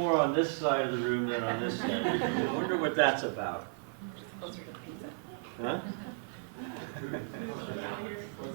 more on this side of the room than on this side. I wonder what that's about. Closer to pizza. Huh?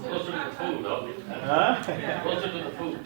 Closer to the food, though. Huh? Closer to the food.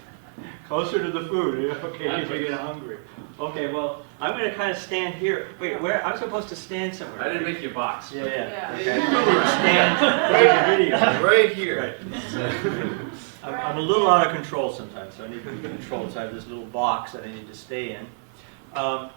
Closer to the food. Yeah, okay, because you get hungry. Okay, well, I'm going to kind of stand here. Wait, where? I'm supposed to stand somewhere. I didn't make you box. Yeah. Yeah. Okay. Stand. Right, video. Right here. Right. I'm a little out of control sometimes, so I need to be controlled. So I have this little box that I need to stay in.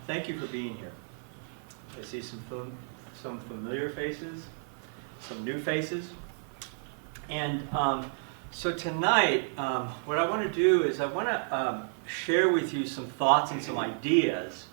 Thank you for being here. I see some familiar faces, some new faces. And so tonight, what I want to do is I want to share with you some thoughts and some ideas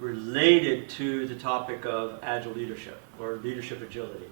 related to the topic of agile leadership or leadership agility.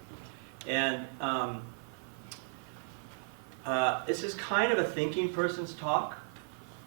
And this is kind of a thinking person's talk.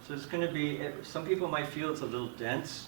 So it's going to be, some people might feel it's a little dense,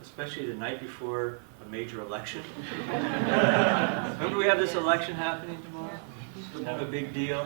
especially the night before a major election. Remember we have this election happening tomorrow? It's kind of a big deal.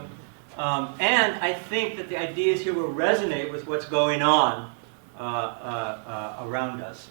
And I think that the ideas here will resonate with what's going on around us.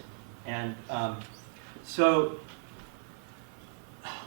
And so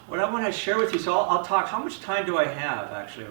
what I want to share with you, so I'll talk, how much time do I have actually?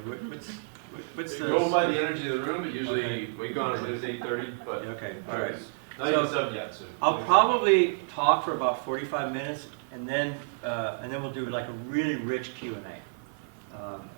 What's the... Go by the energy of the room, but usually Okay. we go on as late as 8:30, but Okay, all right. not even 7 yet, so. I'll probably talk for about 45 minutes, and then we'll do like a really rich Q&A.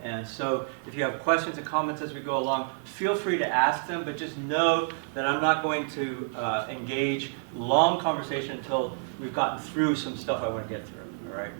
And so if you have questions and comments as we go along, feel free to ask them, but just know that I'm not going to engage long conversation until we've gotten through some stuff I want to get through, all right?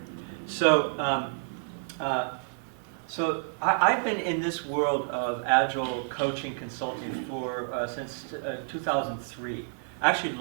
So I've been in this world of Agile coaching consulting for since 2003. Actually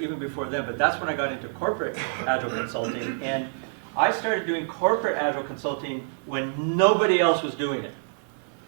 even before then, but that's when I got into corporate Agile consulting. And I started doing corporate Agile consulting when nobody else was doing it.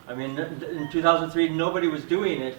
I mean, in 2003, nobody was doing it,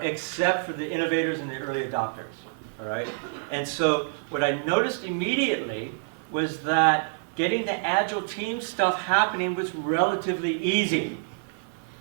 except for the innovators and the early adopters, all right? And so what I noticed immediately was that getting the Agile team stuff happening was relatively easy.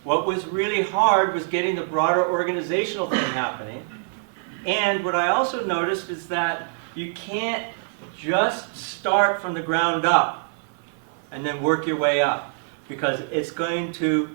What was really hard was getting the broader organizational thing happening. And what I also noticed is that you can't just start from the ground up and then work your way up, because it's going to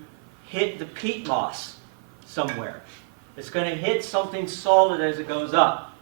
hit the peat moss somewhere. It's going to hit something solid as it goes up.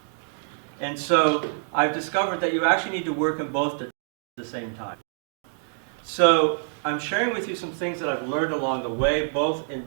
And so I've discovered that you actually need to work in both at the same time. So I'm sharing with you some things that I've learned along the way, both in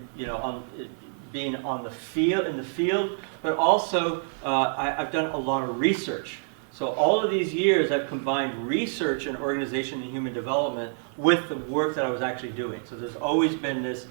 being in the field, but also I've done a lot of research. So all of these years I've combined research in organization and human development with the work that I was actually doing. So there's always been this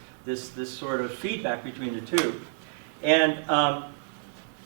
sort of feedback between the two. And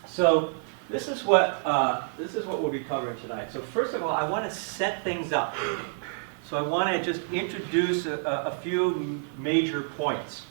so this is what we'll be covering tonight. So first of all, I want to set things up. So I want to just introduce a few major points.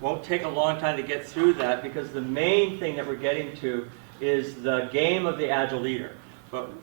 Won't take a long time to get through that, because the main thing that we're getting to is the game of the Agile leader.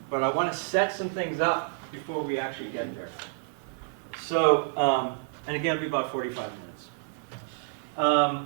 But I want to set some things up before we actually get there. So, and again, it'll be about 45 minutes.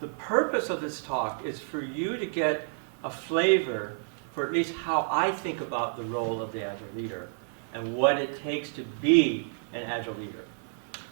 The purpose of this talk is for you to get a flavor for at least how I think about the role of the Agile leader and what it takes to be an Agile leader.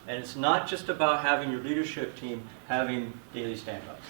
And it's not just about having your leadership team having daily stand-ups.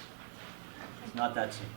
It's not that simple.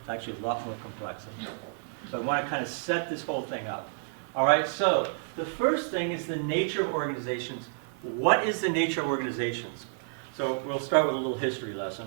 It's actually a lot more complex than that. So I want to kind of set this whole thing up. All right, so the first thing is the nature of organizations. What is the nature of organizations? So we'll start with a little history lesson.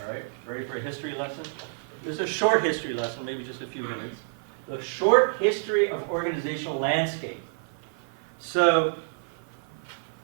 All right, ready for a history lesson? This is a short history lesson, maybe just a few minutes. The short history of organizational landscape. So,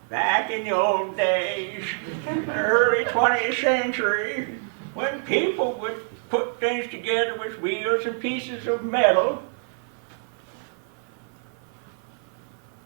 back in the old days, in the early 20th century, when people would put things together with wheels and pieces of metal,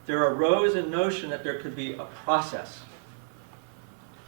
there arose a notion that there could be a process.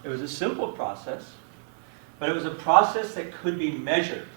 It was a simple process, but it was a process that could be measured.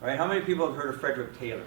Right? How many people have heard of Frederick Taylor?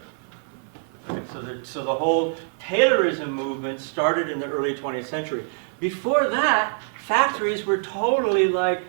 Right? So the whole Taylorism movement started in the early 20th century. Before that, factories were totally like,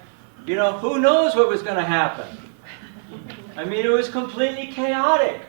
who knows what was going to happen? I mean, it was completely chaotic.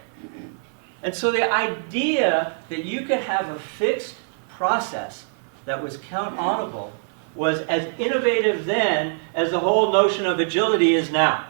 And so the idea that you could have a fixed process that was count-onable was as innovative then as the whole notion of agility is now.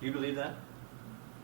You believe that?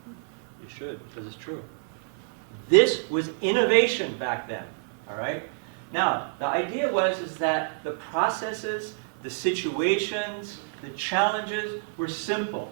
You should, because it's true. This was innovation back then, all right? Now, the idea is that the processes, the situations, the challenges were simple.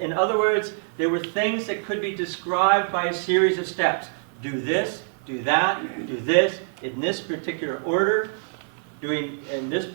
In other words, there were things that could be described by a series of steps. Do this, do that, do this, in this particular order, doing in this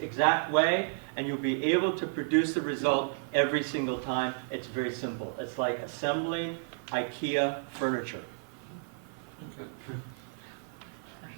exact way, and you'll be able to produce the result every single time. It's very simple. It's like assembling IKEA furniture.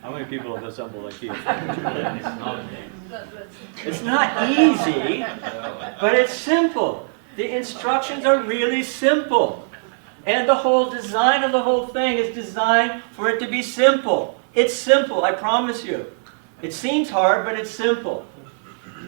How many people have assembled IKEA furniture? It's not easy, but it's simple. The instructions are really simple. And the whole design of the whole thing is designed for it to be simple. It's simple, I promise you. It seems hard, but it's simple.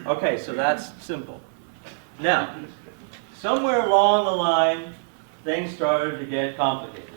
Okay, so that's simple. Now, somewhere along the line, things started to get complicated.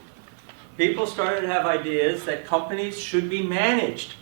People started to have ideas that companies should be managed.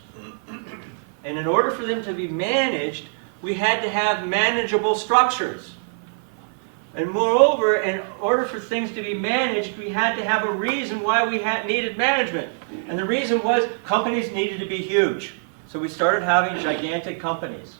And in order for them to be managed, we had to have manageable structures. And moreover, in order for things to be managed, we had to have a reason why we needed management. And the reason was companies needed to be huge. So we started having gigantic companies.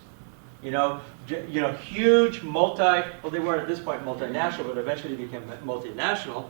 Huge they weren't at this point multinational, but eventually became multinational.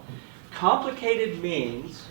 Complicated means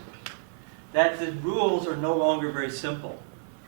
that the rules are no longer very simple.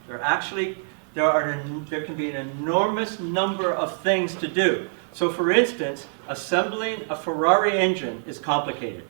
There can be an enormous number of things to do. So for instance, assembling a Ferrari engine is complicated.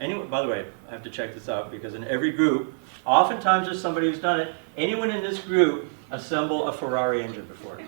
By the way, I have to check this out because in every group, oftentimes there's somebody who's done it. Anyone in this group assemble a Ferrari engine before?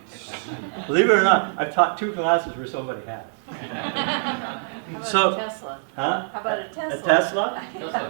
Believe it or not, I've taught 2 classes where somebody has. How about a Tesla? Huh? How about a Tesla? A Tesla?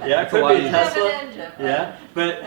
Yeah, it could be a Tesla. Yeah, but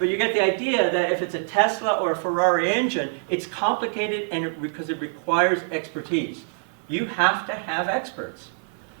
you get the idea that if it's a Tesla or a Ferrari engine, it's complicated because it requires expertise. You have to have experts.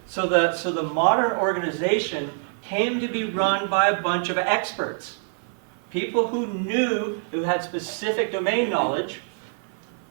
So the modern organization came to be run by a bunch of experts. People who had specific domain knowledge,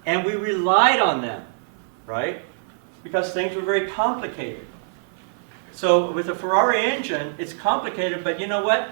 and we relied on them, right? Because things were very complicated. So with a Ferrari engine, it's complicated, but you know what?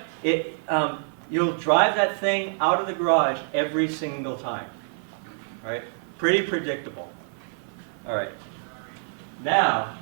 You'll drive that thing out of the garage every single time, right? Pretty predictable. All right. Now,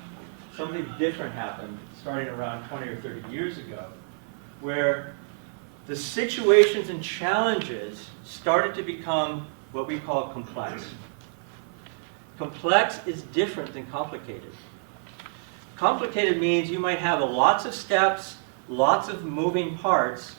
something different happened starting around 20 or 30 years ago, where the situations and challenges started to become what we call complex. Complex is different than complicated. Complicated means you might have lots of steps, lots of moving parts,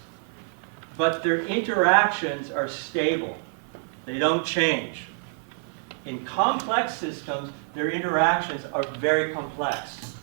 but their interactions are stable. They don't change. In complex systems, their interactions are very complex.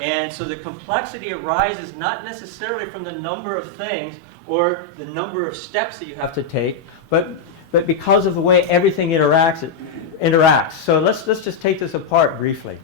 And so the complexity arises not necessarily from the number of things or the number of steps that you have to take, but because of the way everything interacts. So let's just take this apart briefly.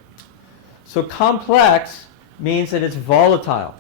So complex means that it's volatile.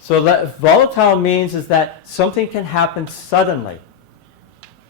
So that volatile means is that something can happen suddenly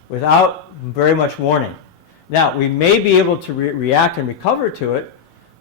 without very much warning. Now, we may be able to react and recover to it,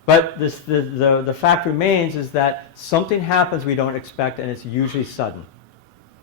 but the fact remains is that something happens we don't expect, and it's usually sudden.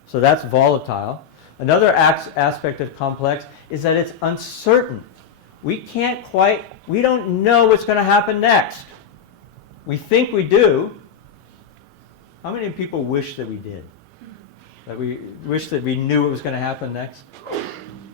So that's volatile. Another aspect of complex is that it's uncertain. We don't know what's going to happen next. We think we do. How many people wish that we did? That we wish that we knew what was going to happen next?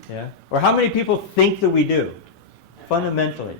Yeah? Or how many people think that we do? Fundamentally.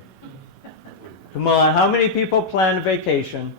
Come on, how many people plan a vacation?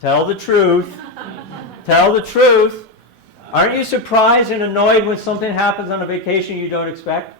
Tell the truth. Tell the truth. Aren't you surprised and annoyed when something happens on a vacation you don't expect?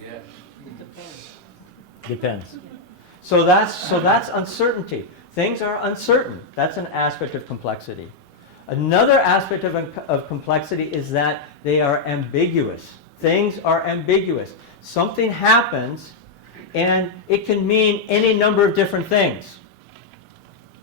Yeah. Depends. So that's uncertainty. Things are uncertain. That's an aspect of complexity. Another aspect of complexity is that they are ambiguous. Things are ambiguous. Something happens, and it can mean any number of different things.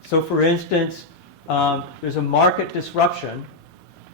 So for instance, there's a market disruption,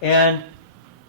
and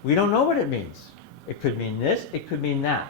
we don't know what it means. It could mean this, it could mean that.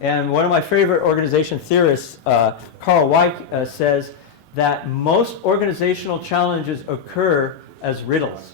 And one of my favorite organization theorists, Carl Weick, says that most organizational challenges occur as riddles.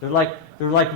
They're like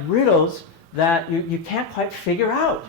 riddles that you can't quite figure out.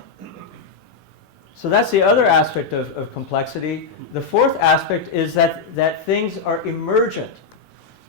So that's the other aspect of complexity. The fourth aspect is that things are emergent.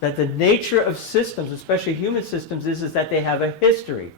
That the nature of systems, especially human systems, is that they have a history.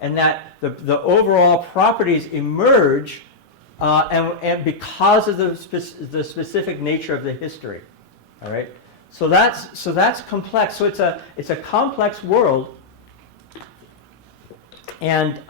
And that the overall properties emerge and because of the specific nature of the history. All right? So that's complex. So it's a complex world. And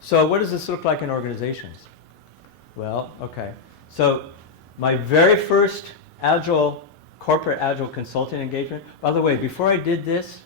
so what does this look like in organizations? Well, okay. So my very first corporate Agile consulting engagement, by the way, before I did this,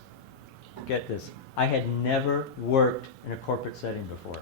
get this, I had never worked in a corporate setting before.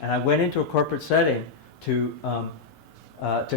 And I went into a corporate setting to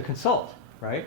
consult, right?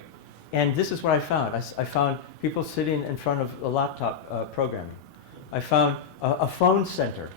And this is what I found. I found people sitting in front of a laptop programming. I found a phone center,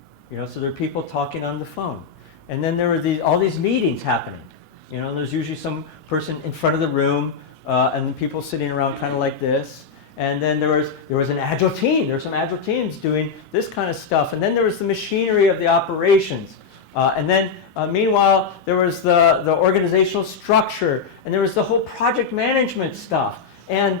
so there are people talking on the phone. And then there were all these meetings happening. There's usually some person in front of the room and people sitting around kind of like this. And then there was an Agile team. There were some Agile teams doing this kind of stuff. And then there was the machinery of the operations. And then, meanwhile, there was the organizational structure. And there was the whole project management stuff. And,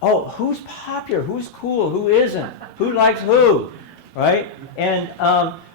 who's popular? Who's cool? Who isn't? Who likes who? Right? And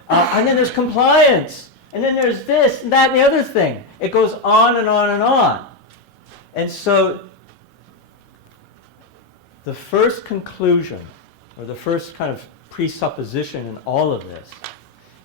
then there's compliance. And then there's this and that and the other thing. It goes on and on and on. And so the first conclusion, or the first kind of presupposition in all of this,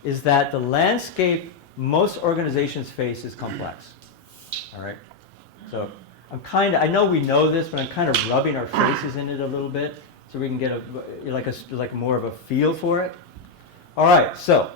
is that the landscape most organizations face is complex. All right? So I know we know this, but I'm kind of rubbing our faces in it a little bit so we can get like more of a feel for it. All right, so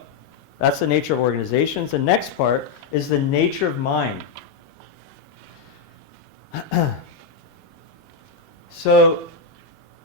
that's the nature of organizations. The next part is the nature of mind. So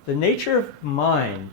the nature of mind,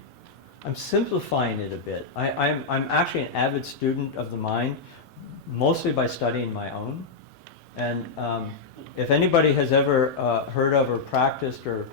I'm simplifying it a bit. I'm actually an avid student of the mind, mostly by studying my own. And if anybody has ever heard of or practiced or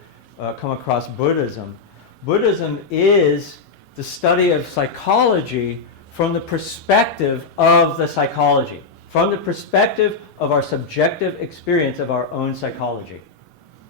come across Buddhism, Buddhism is the study of psychology from the perspective of the psychology, from the perspective of our subjective experience of our own psychology.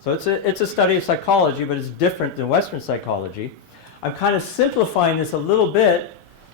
So it's a study of psychology, but it's different than Western psychology. I'm kind of simplifying this a little bit.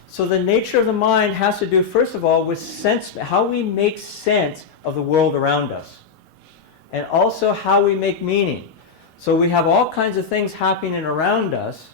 So the nature of the mind has to do, first of all, with how we make sense of the world around us, and also how we make meaning. So we have all kinds of things happening around us,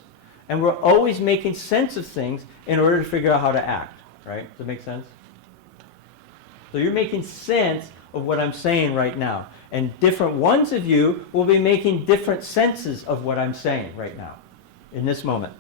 and we're always making sense of things in order to figure out how to act, right? Does that make sense? So you're making sense of what I'm saying right now. And different ones of you will be making different senses of what I'm saying right now, in this moment.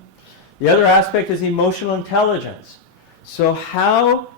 The other aspect is emotional intelligence. So how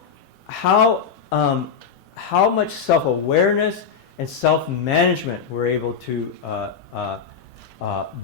much self-awareness and self-management we're able to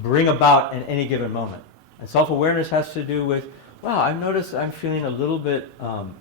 bring about in any given moment. And self-awareness has to do with, wow, I've noticed I'm feeling a little bit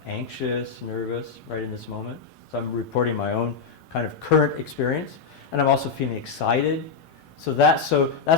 anxious, nervous right in this moment. So I'm reporting my own kind of current experience. And I'm also feeling excited. So that's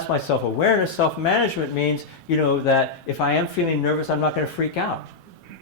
my self-awareness. Self-management means, that if I am feeling nervous, I'm not going to freak out,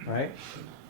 right?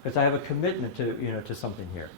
Because I have a commitment to something here.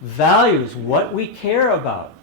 Values, what we care about,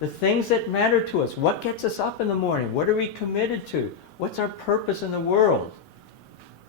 the things that matter to us, what gets us up in the morning, what are we committed to, what's our purpose in the world,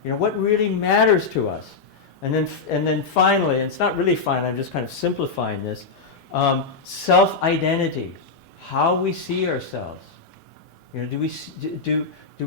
what really matters to us. And then finally, and it's not really final, I'm just kind of simplifying this, self-identity, how we see ourselves. Do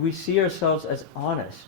we see ourselves as honest?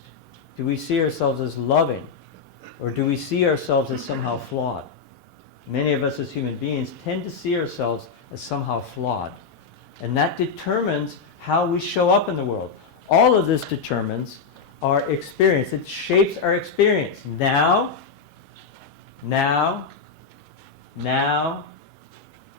Do we see ourselves as loving? Or do we see ourselves as somehow flawed? Many of us as human beings tend to see ourselves as somehow flawed. And that determines how we show up in the world. All of this determines our experience. It shapes our experience. Now.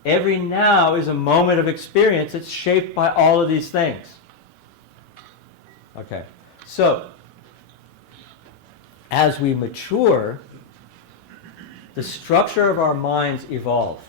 Every now is a moment of experience that's shaped by all of these things. Okay, so as we mature, the structure of our minds evolve.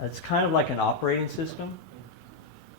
It's kind of like an operating system.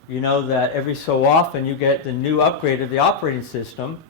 You know that every so often you get the new upgrade of the operating system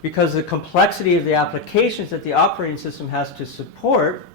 because the complexity of the applications that the operating system has to support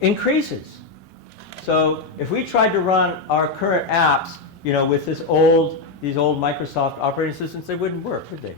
increases. So if we tried to run our current apps, with these old Microsoft operating systems, they wouldn't work, would they?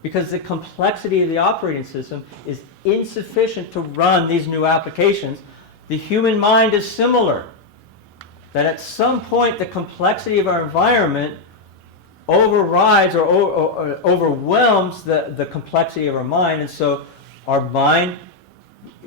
Because the complexity of the operating system is insufficient to run these new applications. The human mind is similar. That at some point the complexity of our environment overrides or overwhelms the complexity of our mind, and so our mind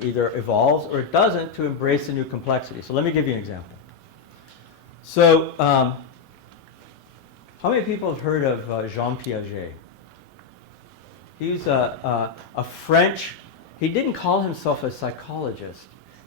either evolves or it doesn't to embrace the new complexity. So let me give you an example. So how many people have heard of Jean Piaget? He's a French, he didn't call himself a psychologist.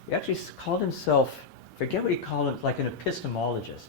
He actually called himself, forget what he called it, like an epistemologist.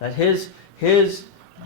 That his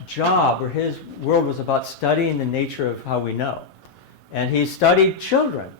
job or his world was about studying the nature of how we know. And he studied children.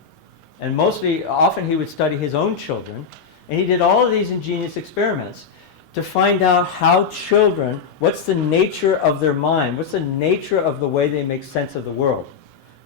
And often he would study his own children. And he did all of these ingenious experiments to find out how children, what's the nature of their mind, what's the nature of the way they make sense of the world.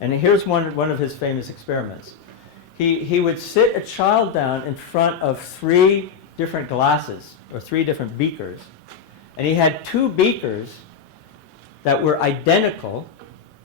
And here's one of his famous experiments. He would sit a child down in front of 3 different glasses, or 3 different beakers. And he had 2 beakers that were identical,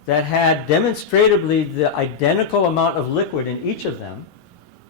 that had demonstrably the identical amount of liquid in each of them.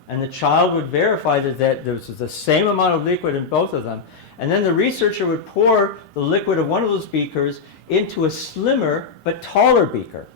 And the child would verify that there was the same amount of liquid in both of them. And then the researcher would pour the liquid of one of those beakers into a slimmer but taller beaker,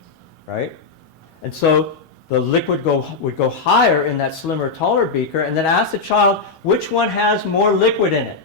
right? And so the liquid would go higher in that slimmer, taller beaker, and then ask the child which one has more liquid in it.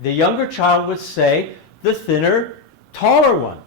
The younger child would say the thinner, taller one,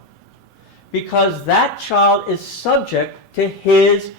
because that child is subject to his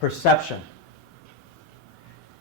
perception.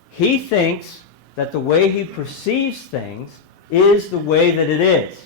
He thinks that the way he perceives things is the way that it is.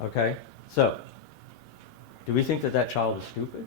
Okay? So, do we think that child is stupid?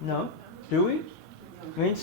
No. Do we? I mean,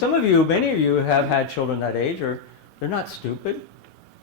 many of you have had children that age, or they're not stupid.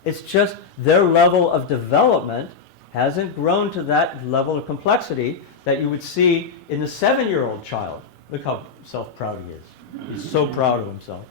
It's just their level of development hasn't grown to that level of complexity that you would see in the 7-year-old child. Look how self-proud he is. He's so proud of himself,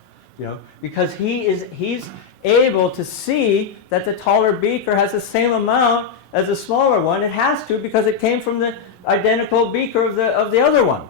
because he's able to see that the taller beaker has the same amount as the smaller one. It has to, because it came from the identical beaker of the other one,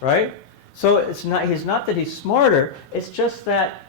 right? So he's not that he's smarter. It's just that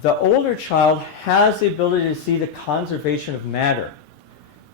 the older child has the ability to see the conservation of matter,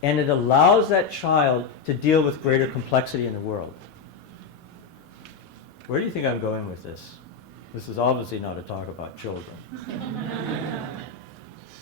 and it allows that child to deal with greater complexity in the world. Where do you think I'm going with this? This is obviously not a talk about children.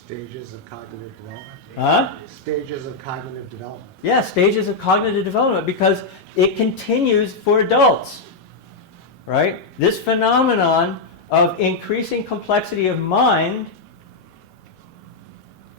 Stages of cognitive development. Huh? Stages of cognitive development. Yeah, stages of cognitive development, because it continues for adults, right? This phenomenon of increasing complexity of mind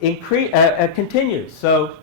continues. So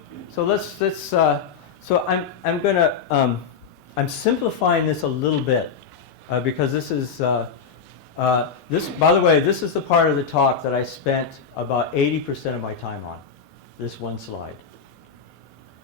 I'm simplifying this a little bit because this is by the way, this is the part of the talk that I spent about 80% of my time on. This one slide,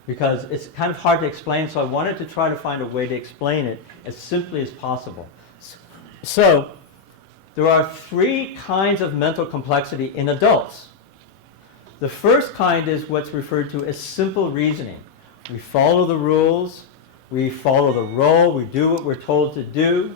because it's kind of hard to explain. So I wanted to try to find a way to explain it as simply as possible. So there are 3 kinds of mental complexity in adults. The first kind is what's referred to as simple reasoning. We follow the rules, we follow the role, we do what we're told to do.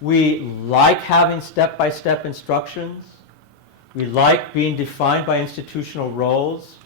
We like having step-by-step instructions. We like being defined by institutional roles.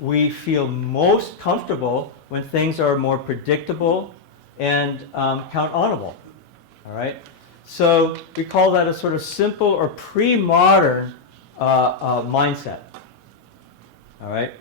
We feel most comfortable when things are more predictable and count-onable. All right? So we call that a sort of simple or pre-modern mindset. All right?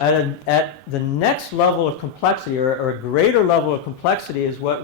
At the next level of complexity, or a greater level of complexity, is what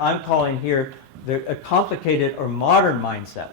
I'm calling here a complicated or modern mindset.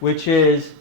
which is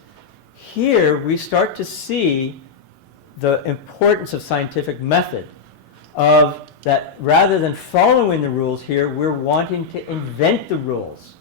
here we start to see the importance of scientific method, of that rather than following the rules here, we're wanting to invent the rules.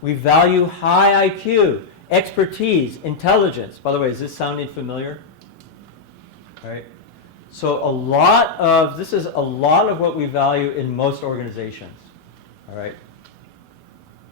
We value high IQ, expertise, intelligence. By the way, is this sounding familiar? All right. So this is a lot of what we value in most organizations. All right.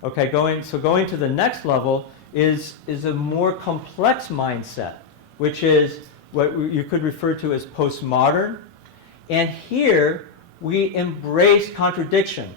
Okay, going to the next level is a more complex mindset, which is what you could refer to as postmodern. And here we embrace contradiction.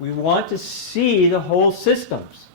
We want to see the whole systems.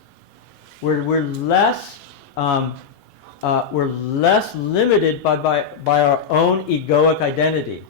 We're less limited by our own egoic identity.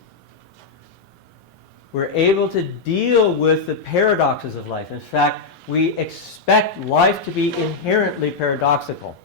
We're able to deal with the paradoxes of life. In fact, we expect life to be inherently paradoxical.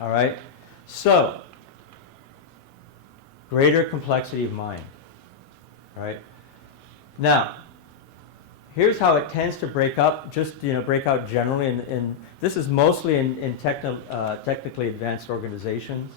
All right? So, greater complexity of mind. All right? Now, here's how it tends to break up, break out generally. In this is mostly in technically advanced organizations.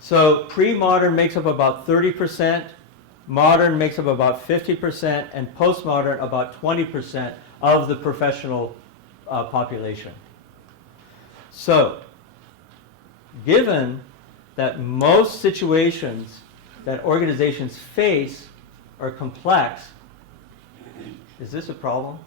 So pre-modern makes up about 30%, modern makes up about 50%, and postmodern about 20% of the professional population. So, given that most situations that organizations face are complex, is this a problem?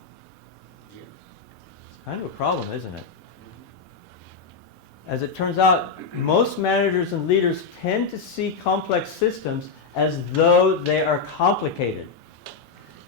It's kind of a problem, isn't it? As it turns out, most managers and leaders tend to see complex systems as though they are complicated.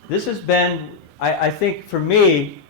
This has been, I think for me,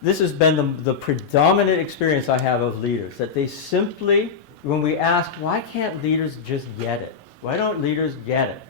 this has been the predominant experience I have of leaders, that they simply, when we ask, why can't leaders just get it? Why don't leaders get it?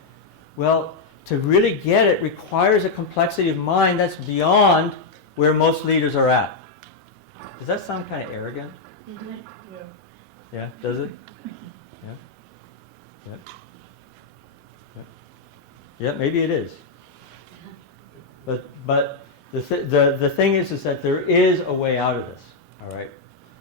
Well, to really get it requires a complexity of mind that's beyond where most leaders are at. Does that sound kind of arrogant? Mm-hmm. Yeah, does it? Yeah. Yeah. Yeah, maybe it is. But the thing is that there is a way out of this. All right.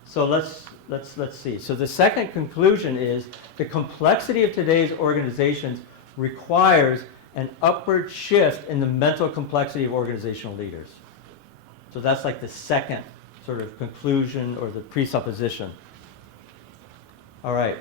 So let's see. So the second conclusion is the complexity of today's organizations requires an upward shift in the mental complexity of organizational leaders. So that's like the second sort of conclusion or the presupposition. All right.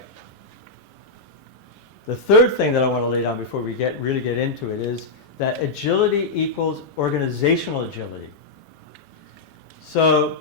The third thing that I want to lay down before we really get into it is that agility equals organizational agility. So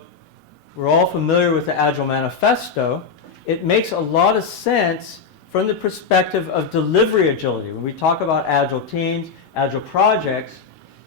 we're all familiar with the Agile Manifesto. It makes a lot of sense from the perspective of delivery agility. When we talk about Agile teams, Agile projects,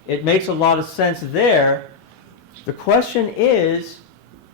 it makes a lot of sense there. The question is,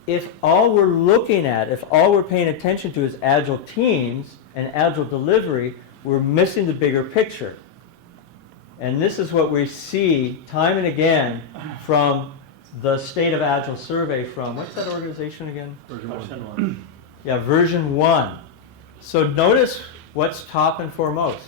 if all we're looking at, if all we're paying attention to is Agile teams and Agile delivery, we're missing the bigger picture. And this is what we see time and again from the State of Agile survey from, what's that organization again? Version 1. Yeah, version 1. So notice what's top and foremost.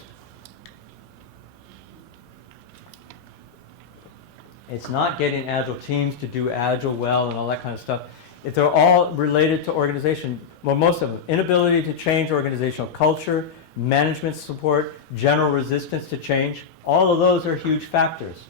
It's not getting Agile teams to do Agile well and all that kind of stuff. If they're all related to organization, well, most of them. Inability to change organizational culture, management support, general resistance to change, all of those are huge factors.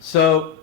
So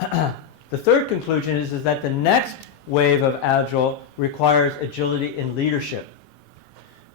the third conclusion is that the next wave of Agile requires agility in leadership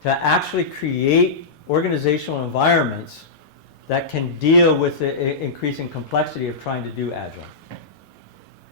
to actually create organizational environments that can deal with the increasing complexity of trying to do Agile.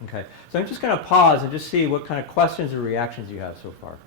Okay, so I'm just going to pause and just see what kind of questions or reactions you have so far.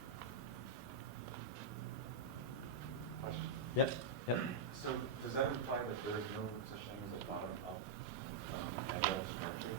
Question. Yep, yep. So does that imply that there is no such thing as a bottom-up agile structure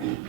then?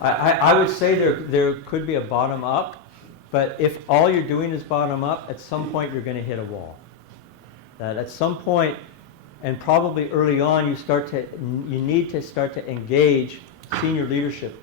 I would say there could be a bottom-up, but if all you're doing is bottom-up, at some point you're going to hit a wall. That at some point, and probably early on, you need to start to engage senior leadership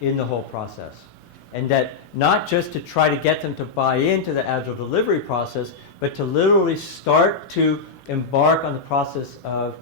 in the whole process. And that not just to try to get them to buy into the Agile delivery process, but to literally start to embark on the process of,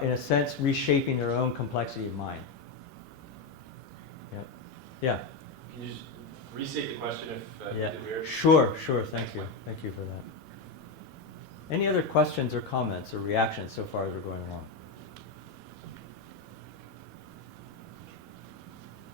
in a sense, reshaping their own complexity of mind. Yeah. Can you just restate the question if Yeah. if we're... Sure, thank you for that. Any other questions or comments or reactions so far as we're going along?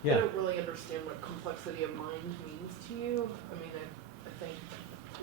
I Yeah, don't really understand what complexity of mind means to you. I mean, I think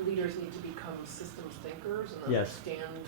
leaders need to become systems thinkers and Yes. understand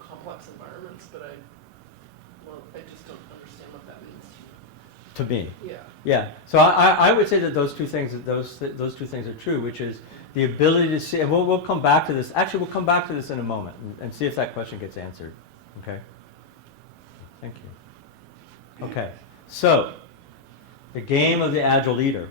complex environments, but I just don't understand what that means to me. to you. Yeah, so I would say that those two things are true, which is the ability to see, and we'll come back to this. Actually, we'll come back to this in a moment and see if that question gets answered. Okay? Thank you. Okay, so the game of the Agile leader.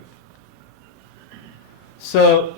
So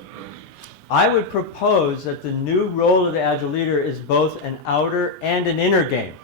I would propose that the new role of the Agile leader is both an outer and an inner game.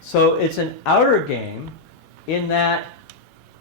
So it's an outer game in that,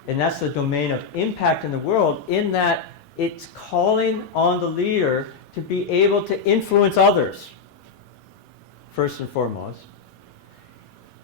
and that's the domain of impact in the world, in that it's calling on the leader to be able to influence others, first and foremost,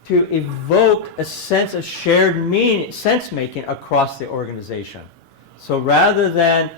to evoke a sense of shared meaning, sense-making across the organization. So rather than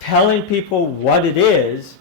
telling people what it is,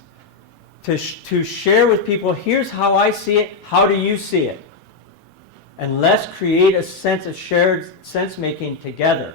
to share with people, here's how I see it, how do you see it? And let's create a sense of shared sense-making together.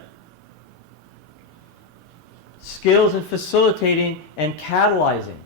Skills in facilitating and catalyzing.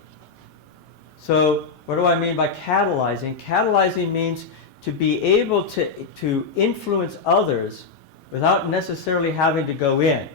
So what do I mean by catalyzing? Catalyzing means to be able to influence others without necessarily having to go in.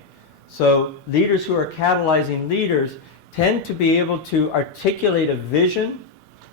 So leaders who are catalyzing leaders tend to be able to articulate a vision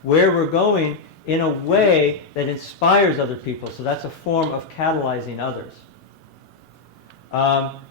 where we're going in a way that inspires other people. So that's a form of catalyzing others.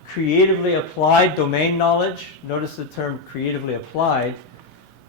Creatively applied domain knowledge. Notice the term creatively applied.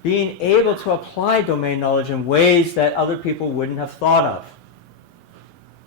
Being able to apply domain knowledge in ways that other people wouldn't have thought of.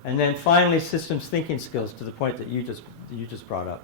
And then finally, systems thinking skills, to the point that you just brought up.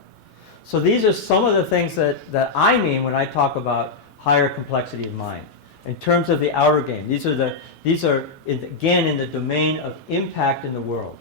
So these are some of the things that I mean when I talk about higher complexity of mind. In terms of the outer game, these are again in the domain of impact in the world.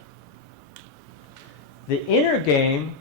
The inner game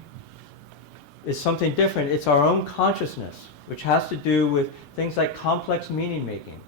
is something different. It's our own consciousness, which has to do with things like complex meaning making.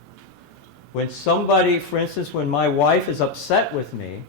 When somebody, for instance, when my wife is upset with me,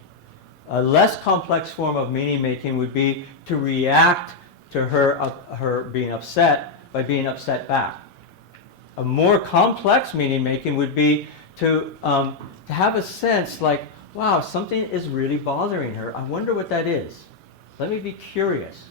a less complex form of meaning making would be to react to her being upset by being upset back. A more complex meaning making would be to have a sense like, wow, something is really bothering her. I wonder what that is. Let me be curious.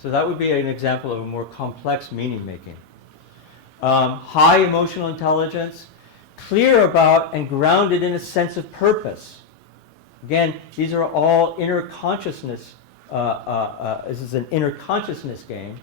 So that would be an example of a more complex meaning making. High emotional intelligence, clear about and grounded in a sense of purpose. Again, these are all inner consciousness. This is an inner consciousness game.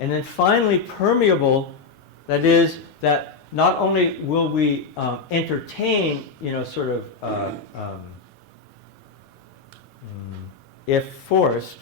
And then finally, permeable, that is, that not only will we entertain, if forced,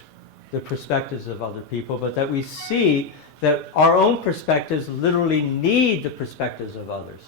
the perspectives of other people, but that we see that our own perspectives literally need the perspectives of others.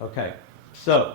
Okay, so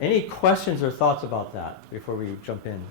any questions or thoughts about that before we jump in?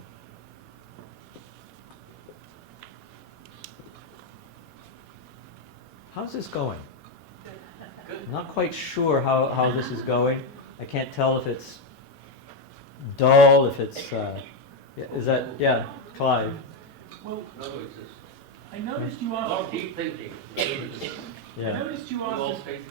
How's this going? I'm not quite sure how this is going. I can't tell if it's dull, if it's... is that... Yeah, Clive. Well, No, it's just, I noticed you a lot of asked. deep thinking. I Yeah. noticed you Well, asked space.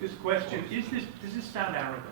this question. Does this sound arrogant?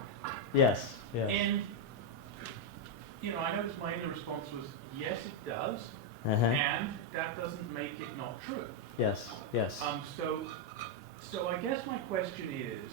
Yes, yes. And I noticed my inner response was yes, it does, Uh-huh. and that doesn't make it not true. Yes, yes. So I guess my question is,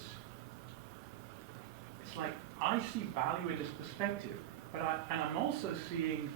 it's like I see value in this perspective, but I'm also seeing,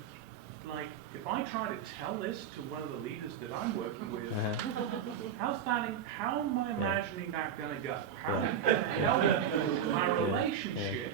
like, if I try to tell this to one of the leaders that I'm working with, Uh-huh. how am I imagining that going to go? How Yeah. am I going to help my relationship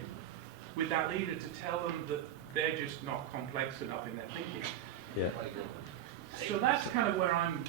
with that leader to tell them that they're just not complex enough in their thinking? Yeah. So that's kind of where I'm,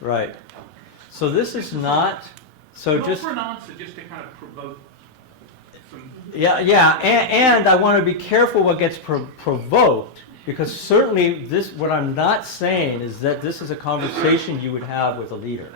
Right. So this is not... So not just... for an answer, just to kind of provoke some... Yeah, and I want to be careful what gets provoked, Because certainly this, what I'm not saying is that this is a conversation you would have with a leader.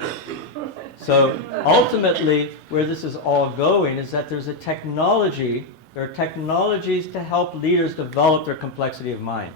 So ultimately, where this is all going is that there's a technology, there are technologies to help leaders develop their complexity of mind.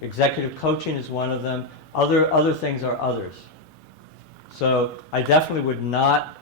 Executive coaching is one of them. Other things are others. So I definitely would not,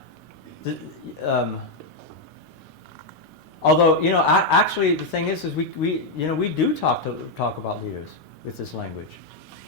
although, actually the thing is we do talk about leaders with this language.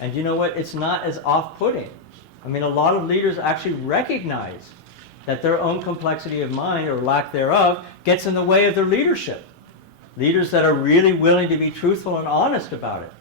And you know what? It's not as off-putting. I mean, a lot of leaders actually recognize that their own complexity of mind, or lack thereof, gets in the way of their leadership. Leaders that are really willing to be truthful and honest about it.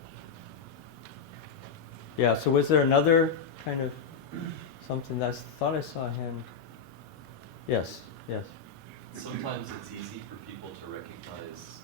Yeah, so was there another kind of something that I thought I saw him? Yes. Sometimes it's easy for people to recognize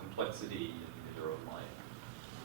complexity in their own mind,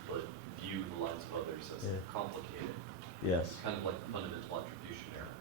but view the lives of others as complicated. Yes. It's kind of like fundamental attribution error.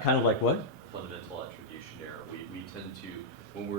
Kind of like what? Fundamental attribution error. We tend to, when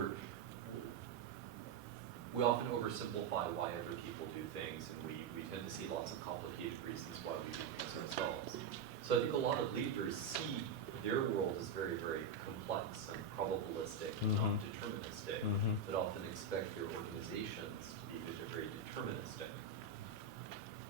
we often oversimplify why other people do things, and we tend to see lots of complicated reasons why we do things ourselves. So I think a lot of leaders see their world as very, very complex and probabilistic, not deterministic, but often expect their organizations to be very deterministic.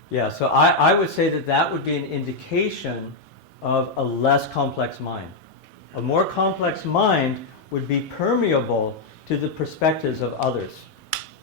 Yeah, so I would say that would be an indication of a less complex mind. A more complex mind would be permeable to the perspectives of others.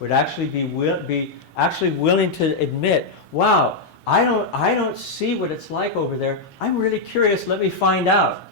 Would actually be actually willing to admit, wow, I don't see what it's like over there. I'm really curious. Let me find out.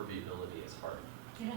Permeability is hard. Yeah.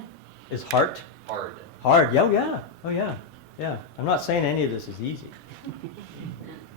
Is heart Hard. hard? Oh yeah. I'm not saying any of this is easy.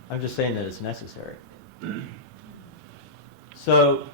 I'm just saying that it's necessary. So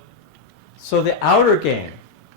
the outer game.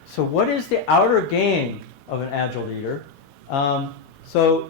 So what is the outer game of an Agile leader? So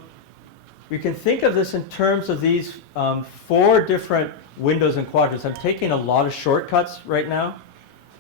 we can think of this in terms of these 4 different windows and quadrants. I'm taking a lot of shortcuts right now.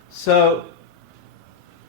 So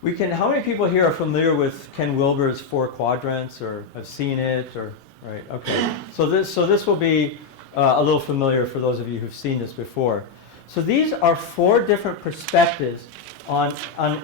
how many people here are familiar with Ken Wilber's 4 quadrants, or have seen it, or, right, okay. So this will be a little familiar for those of you who've seen this before. So these are 4 different perspectives on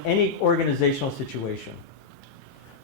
any organizational situation.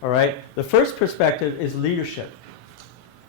All right? The first perspective is leadership.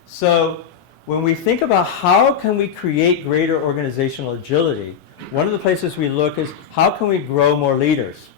So when we think about how can we create greater organizational agility, one of the places we look is how can we grow more leaders?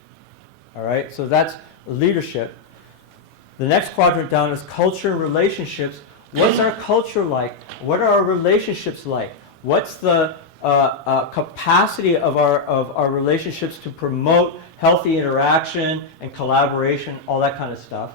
All right? So that's leadership. The next quadrant down is culture and relationships. What's our culture like? What are our relationships like? What's the capacity of our relationships to promote healthy interaction and collaboration, all that kind of stuff?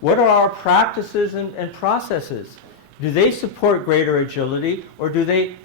What are our practices and processes? Do they support greater agility, or do they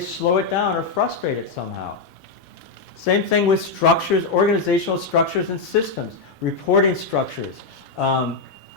slow it down or frustrate it somehow? Same thing with structures, organizational structures and systems, reporting structures,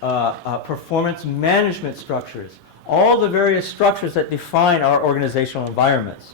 performance management structures, all the various structures that define our organizational environments.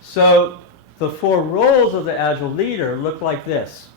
So the 4 roles of the Agile leader look like this.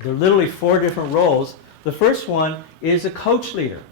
There are literally 4 different roles. The first one is a coach leader.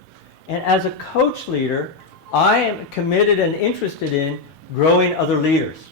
And as a coach leader, I am committed and interested in growing other leaders.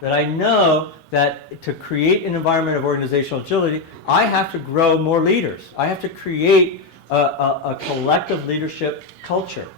That I know that to create an environment of organizational agility, I have to grow more leaders. I have to create a collective leadership culture.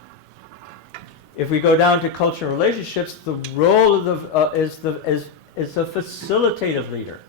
If we go down to culture and relationships, the role of is the facilitative leader.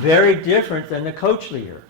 Very different than the coach leader.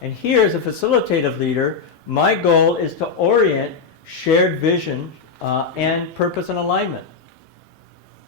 And here, as a facilitative leader, my goal is to orient shared vision and purpose and alignment.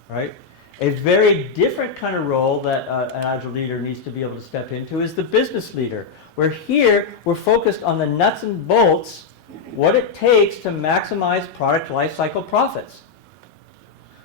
Right? A very different kind of role that an Agile leader needs to be able to step into is the business leader, where here we're focused on the nuts and bolts, what it takes to maximize product lifecycle profits.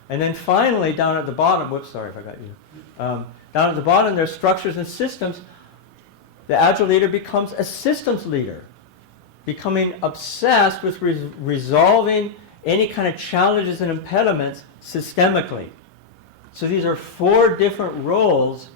And then finally, down at the bottom, whoops, sorry if I got you. Down at the bottom, there's structures and systems. The Agile leader becomes a systems leader, becoming obsessed with resolving any kind of challenges and impediments systemically. So these are 4 different roles,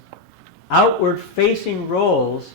outward-facing roles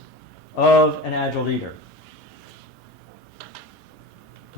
of an Agile leader.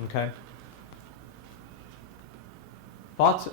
Okay? Thoughts?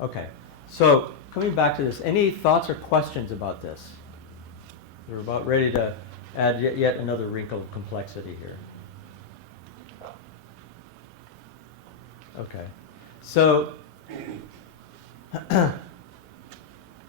Okay, so coming back to this, any thoughts or questions about this? We're about ready to add yet another wrinkle of complexity here. Okay, so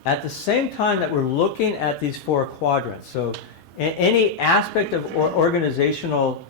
at the same time that we're looking at these four quadrants, so any aspect of organizational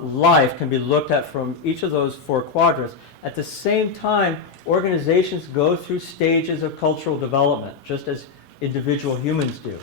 life can be looked at from each of those four quadrants. At the same time, organizations go through stages of cultural development, just as individual humans do.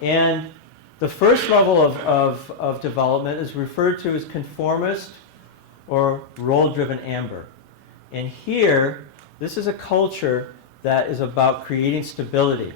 And the first level of development is referred to as conformist or role-driven amber. And here, this is a culture that is about creating stability.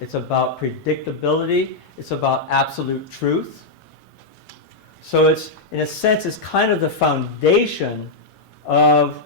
It's about predictability. It's about absolute truth. So it's, in a sense, it's kind of the foundation of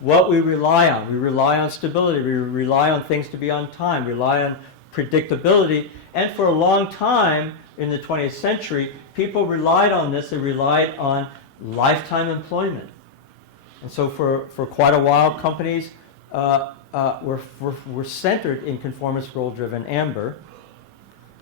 what we rely on. We rely on stability. We rely on things to be on time. Rely on predictability. And for a long time in the 20th century, people relied on this. They relied on lifetime employment. And so for quite a while, companies were centered in conformist role-driven amber.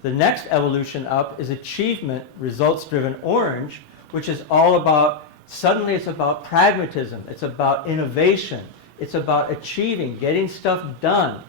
The next evolution up is achievement, results-driven orange, which is all about, suddenly it's about pragmatism, it's about innovation, it's about achieving, getting stuff done.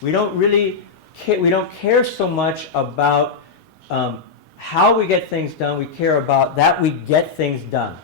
We don't really we don't care so much about how we get things done, we care about that we get things done.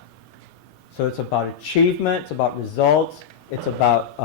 So it's about achievement, it's about results, it's about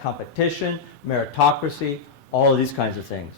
competition, meritocracy, all of these kinds of things.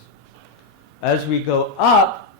As we go up,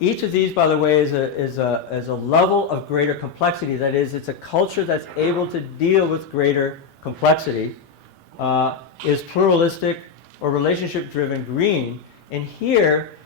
each of these, by the way, is a level of greater complexity. That is, it's a culture that's able to deal with greater complexity, is pluralistic or relationship-driven green. And here,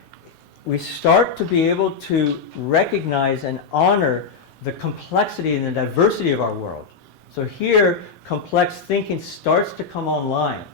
we start to be able to recognize and honor the complexity and the diversity of our world. So here, complex thinking starts to come online.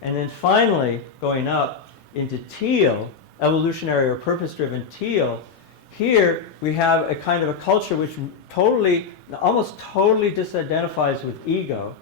And then finally, going up into teal, evolutionary or purpose-driven teal, here we have a kind of a culture which almost totally disidentifies with ego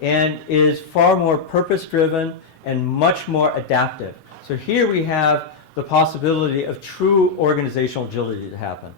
and is far more purpose-driven and much more adaptive. So here we have the possibility of true organizational agility to happen.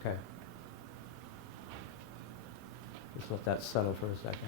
Okay. Just let that settle for a second.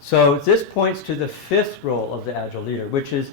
So this points to the fifth role of the Agile leader, which is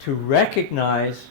to recognize,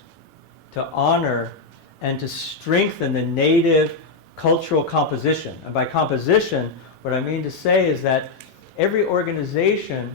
to honor, and to strengthen the native cultural composition. And by composition, what I mean to say is that every organization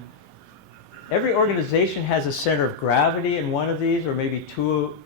has a center of gravity in one of these, or maybe two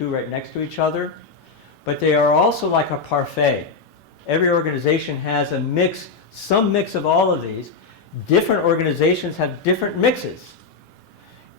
right next to each other. But they are also like a parfait. Every organization has a mix, some mix of all of these. Different organizations have different mixes.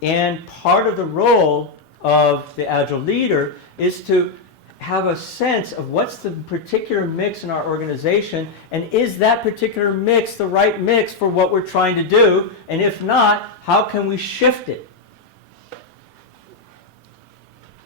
And part of the role of the Agile leader is to have a sense of what's the particular mix in our organization, and is that particular mix the right mix for what we're trying to do? And if not, how can we shift it?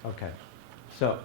Okay, so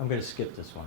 I'm going to skip this one.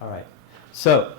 All right, so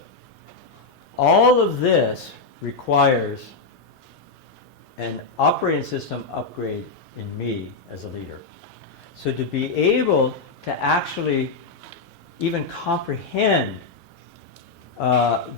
all of this requires an operating system upgrade in me as a leader. So to be able to actually even comprehend what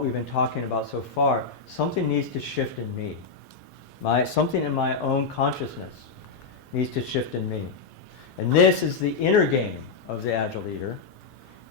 we've been talking about so far, something needs to shift in me. Something in my own consciousness needs to shift in me. And this is the inner game of the Agile leader.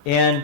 And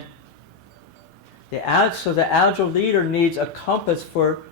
so the Agile leader needs a compass for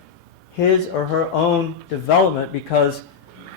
his or her own development, because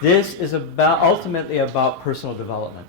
this is ultimately about personal development.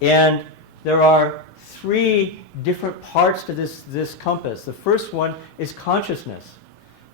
And there are three different parts to this compass. The first one is consciousness.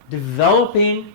Developing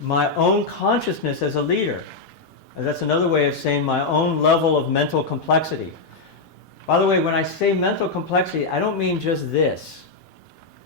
my own consciousness as a leader. And that's another way of saying my own level of mental complexity. By the way, when I say mental complexity, I don't mean just this.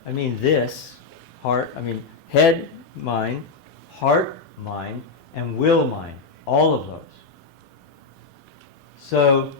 I mean this, heart, I mean head, mind, heart, mind, and will mind. All of those. So,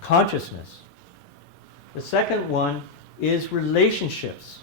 consciousness. The second one is relationships.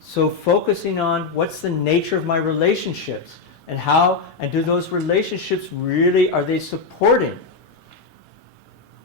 So focusing on what's the nature of my relationships and how, and do those relationships really, are they supporting?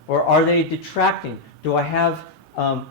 Or are they detracting? Do I have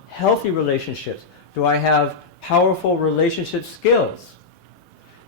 healthy relationships? Do I have powerful relationship skills?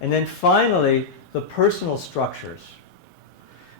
And then finally, the personal structures.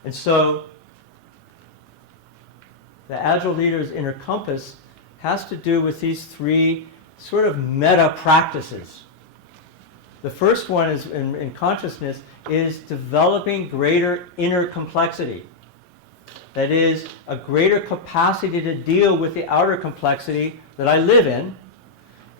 And so, the Agile Leader's Inner Compass has to do with these three sort of meta practices. The first one is in consciousness is developing greater inner complexity. That is, a greater capacity to deal with the outer complexity that I live in.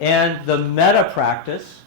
And the meta practice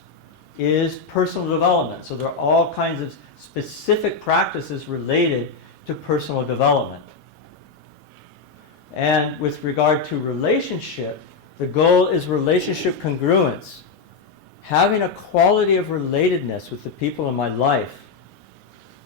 is personal development. So there are all kinds of specific practices related to personal development. And with regard to relationship, the goal is relationship congruence. Having a quality of relatedness with the people in my life,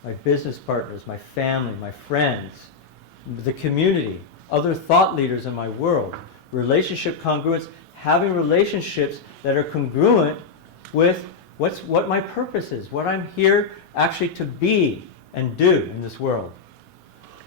my business partners, my family, my friends, the community, other thought leaders in my world. Relationship congruence, having relationships that are congruent with what my purpose is, what I'm here actually to be and do in this world.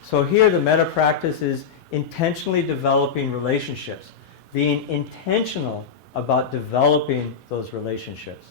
So here the meta practice is intentionally developing relationships, being intentional about developing those relationships.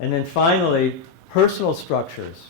And then finally, personal structures.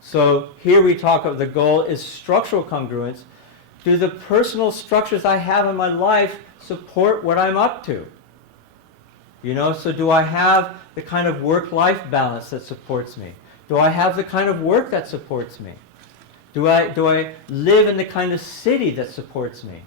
So here we talk of the goal is structural congruence. Do the personal structures I have in my life support what I'm up to? You know, so do I have the kind of work-life balance that supports me? Do I have the kind of work that supports me? Do I live in the kind of city that supports me?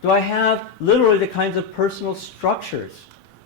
Do I have literally the kinds of personal structures,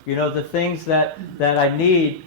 you know, the things that I need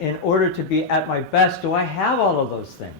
in order to be at my best? Do I have all of those things?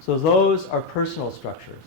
So those are personal structures.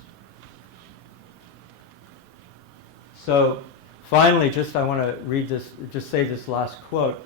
So finally, I want to read this, just say this last quote,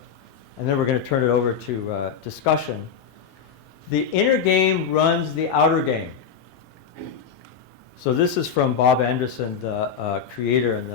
and then we're going to turn it over to discussion. The inner game runs the outer game. So this is from Bob Anderson, the creator and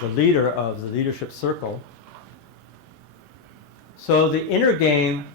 the leader of the Leadership Circle. So the inner game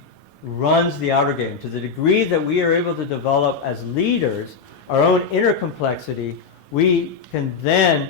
runs the outer game. To the degree that we are able to develop as leaders our own inner complexity, we can then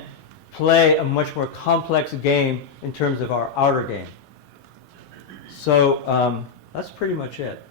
play a much more complex game in terms of our outer game. So that's pretty much it.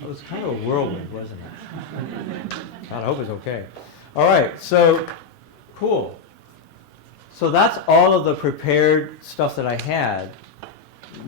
It was kind of a whirlwind, wasn't it? God, I hope it's okay. All right, so cool. So that's all of the prepared stuff that I had.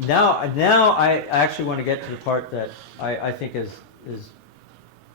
Now I actually want to get to the part that I think is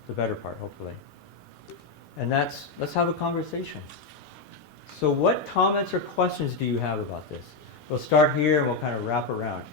the better part, hopefully. And that's, let's have a conversation. So what comments or questions do you have about this? We'll start here and we'll kind of wrap around.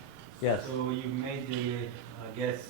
Yes? So you made the, I guess,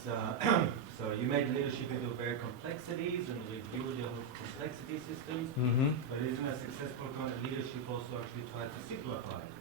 so you made leadership into very complexities and reviewed your complexity systems, Mm-hmm. but isn't a successful kind of leadership also actually try to simplify it?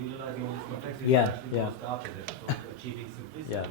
Utilizing all this complexity Yeah, actually yeah. goes the opposite, so achieving simplicity. Yeah.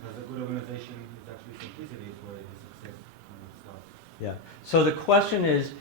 Because a good organization is actually simplicity is where the success kind of starts. Yeah. So the question is,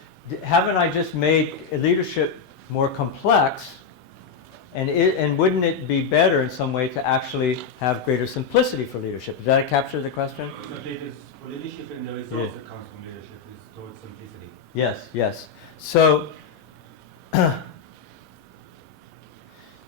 haven't I just made leadership more complex? And wouldn't it be better in some way to actually have greater simplicity for leadership? Did that capture the question? So it is for leadership and the results that comes from leadership is towards simplicity. Yes, yes. So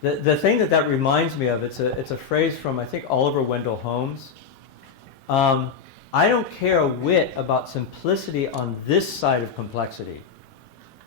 the thing that reminds me of, it's a phrase from, I think, Oliver Wendell Holmes. I don't care a whit about simplicity on this side of complexity,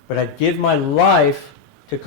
but I give my life to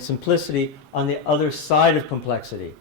simplicity on the other side of complexity.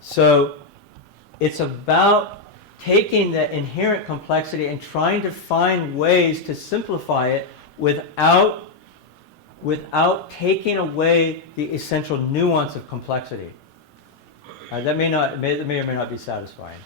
So it's about taking the inherent complexity and trying to find ways to simplify it without taking away the essential nuance of complexity. That may or may not be satisfying.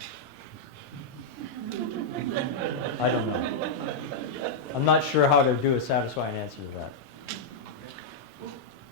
I don't know. I'm not sure how to do a satisfying answer to that.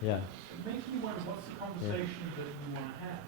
Yeah, It makes me wonder, what's the conversation that you want to have?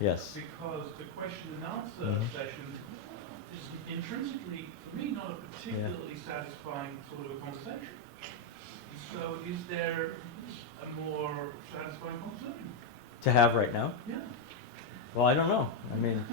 yes. Because the question and answer Mhm. session is intrinsically, for me, not a particularly satisfying sort of a conversation. So is there a more satisfying conversation? To have right now? Yeah. Well, I don't know. I mean,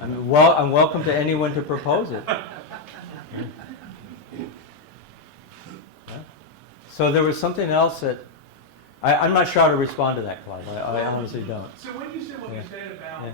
I'm welcome to anyone to propose it. Yeah. So there was something else that, I'm not sure how to respond to that, Clive. I honestly don't. So when you said what Yeah. you said about, Yeah.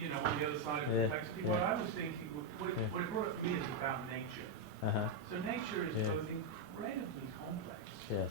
you know, on the other side of Yeah. complexity, what Yeah. I was thinking, what Yeah. it brought up for me is about nature. Uh-huh, So nature is Yeah. both incredibly complex. yes.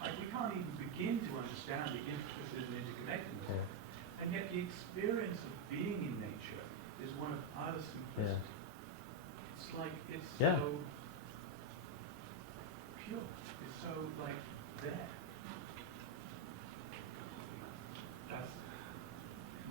Like we can't even begin to understand the intricacies and interconnectedness. Yeah. And yet the experience of being in nature is one of utter simplicity. It's like, it's Yeah. so pure. It's so like there. That's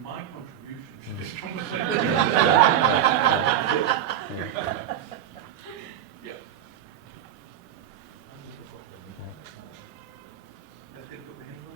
my contribution to this conversation. Yeah. That didn't put my hand on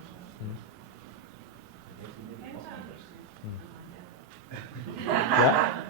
myself? Yeah?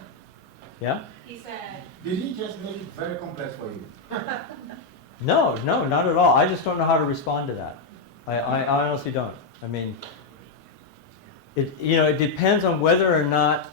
Yeah? He said, Did he just make it very complex for you? No, not at all. I just don't know how to respond to that. I honestly don't. I mean, it depends on whether or not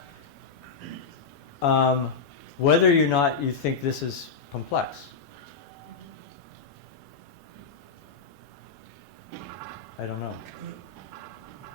you think this is complex. I don't know.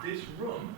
This room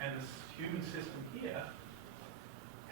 and this human system here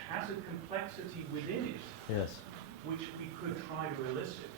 has a complexity within it, Yes. which we could try to elicit.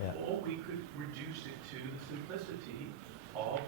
Yeah. Or we could reduce it to the simplicity of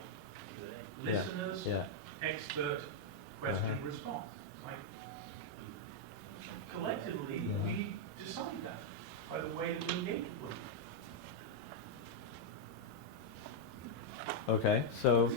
Yeah. listeners, Yeah. expert, question, Uh-huh. response. Like, collectively, Yeah. we decide that by the way that we engage with them. Okay, so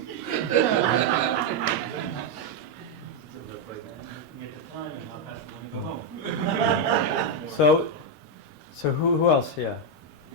so who else? Yeah.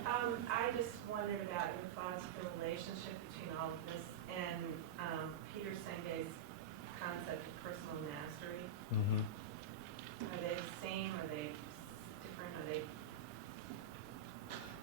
I just wondered about your thoughts of the relationship between all of this and Peter Senge's concept of personal mastery. Mm-hmm. Are they the same? Are they different? Are they?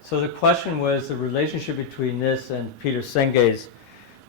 So the question was the relationship between this and Peter Senge's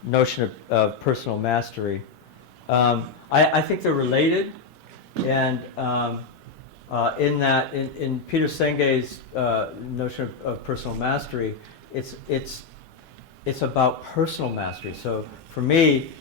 notion of personal mastery. I think they're related, and in Peter Senge's notion of personal mastery, it's about personal mastery. So for me,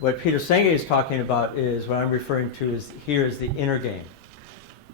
what Peter Senge is talking about is what I'm referring to is the inner game.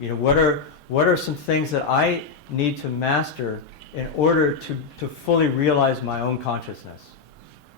You know, what are some things that I need to master in order to fully realize my own consciousness?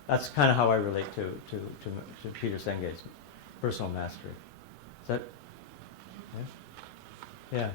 That's kind of how I relate to Peter Senge's personal mastery. Is that? Yeah.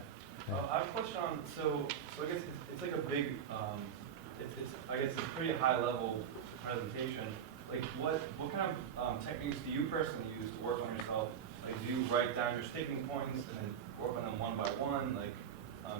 I have a question on, so I guess it's like a big, I guess it's a pretty high level presentation. Like what kind of techniques do you personally use to work on yourself? Like do you write down your sticking points and then work on them one by one? Like,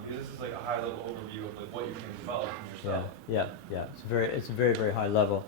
because this is like a high level overview of like what you can develop in yourself. Yeah. It's a very, very high level.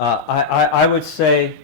I would say,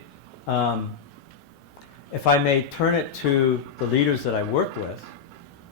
if I may turn it to the leaders that I work with.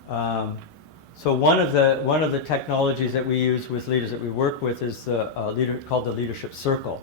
So one of the technologies that we use with leaders that we work with is called the leadership circle,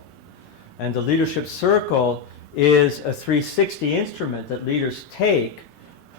and the leadership circle is a 360 instrument that leaders take,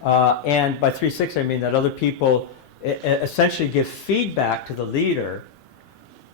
and by 360 I mean that other people essentially give feedback to the leader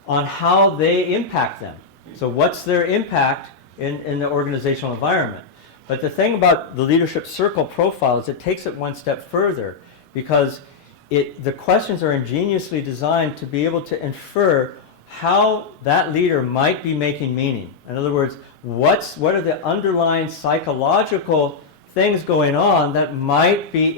on how they impact them. So what's their impact in the organizational environment? But the thing about the leadership circle profile is it takes it one step further, because the questions are ingeniously designed to be able to infer how that leader might be making meaning. In other words, what are the underlying psychological things going on that might be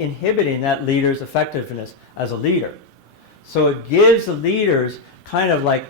inhibiting that leader's effectiveness as a leader? So it gives the leaders kind of like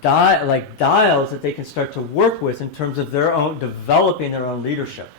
dials that they can start to work with in terms of their own developing their own leadership.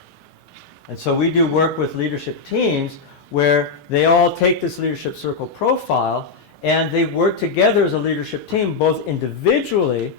And so we do work with leadership teams where they all take this leadership circle profile and they work together as a leadership team, both individually,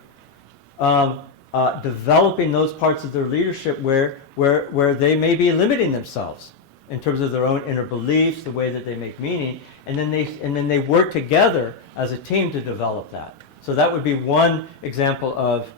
developing those parts of their leadership where they may be limiting themselves in terms of their own inner beliefs, the way that they make meaning, and then they work together as a team to develop that. So that would be one example of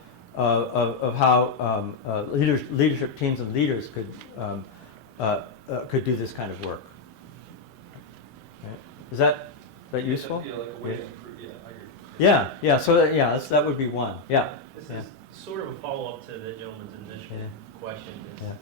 how leadership teams and leaders could do this kind of work. Right. Is that useful? Yeah, like a way to improve, yeah, I agree. Yeah. So that would be one. Yeah. This Yeah. is sort of a follow-up to the gentleman's initial Yeah. question. Is, Yeah.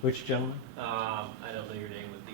Which gentleman? I don't know your name, with the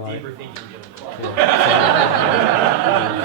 Right. deeper thinking gentleman. Yeah.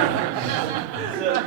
So,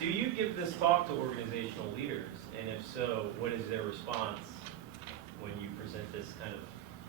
do you give this talk to organizational leaders? And if so, what is their response when you present this kind of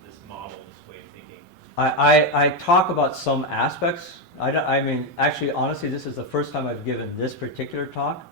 this model, this way of thinking? I talk about some aspects. I mean, actually, honestly, this is the first time I've given this particular talk.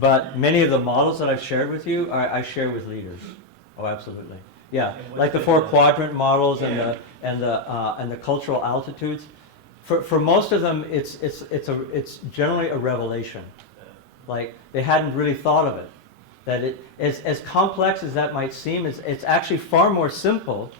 But many of the models that I've shared with you, I share with leaders. Oh, absolutely. Yeah, And what's like the been 4 the- quadrant models Yeah. and the cultural altitudes. For most of them, it's generally a revelation. Like they hadn't really thought of it. That it as complex as that might seem, it's actually far more simple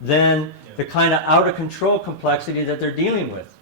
than the kind of out of control complexity that they're dealing with.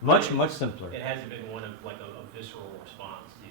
Much simpler. It hasn't been one of like a visceral response to,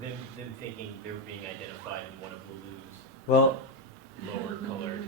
them thinking they were being identified in one of Lou's Well, lower colored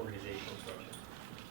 organizational structures.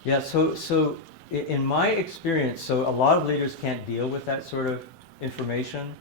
yeah. So in my experience, so a lot of leaders can't deal with that sort of information,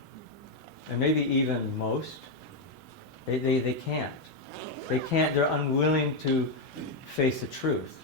and maybe even most. They can't. They can't. They're unwilling to face the truth.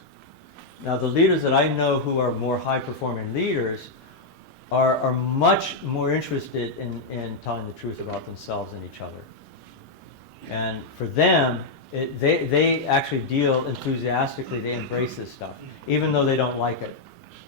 Now, the leaders that I know who are more high-performing leaders are much more interested in telling the truth about themselves and each other. And for them, they actually deal enthusiastically. They embrace this stuff, even though they don't like it,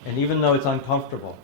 and even though it's uncomfortable.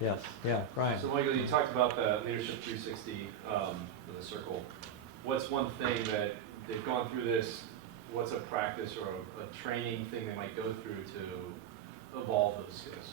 Yes, yeah, Brian. So Michael, you talked about the Leadership 360 for the circle. What's one thing that they've gone through this, what's a practice or a training thing they might go through to evolve those skills?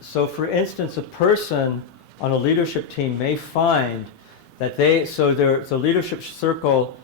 So for instance, a person on a leadership team may find that the leadership circle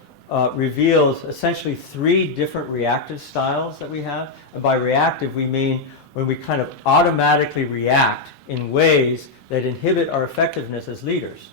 reveals essentially 3 different reactive styles that we have. And by reactive, we mean when we kind of automatically react in ways that inhibit our effectiveness as leaders.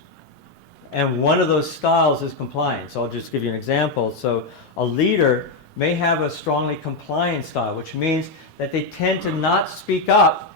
And one of those styles is compliance. I'll just give you an example. So a leader may have a strongly compliant style, which means that they tend to not speak up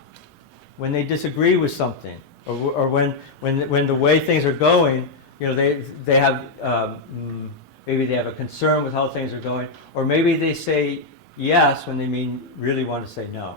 when they disagree with something, or when the way things are going, they have maybe they have a concern with how things are going, or maybe they say yes when they really want to say no.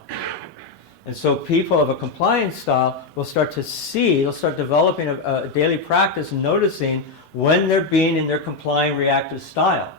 And so people of a compliance style will start developing a daily practice noticing when they're being in their complying reactive style.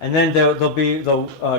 And then they'll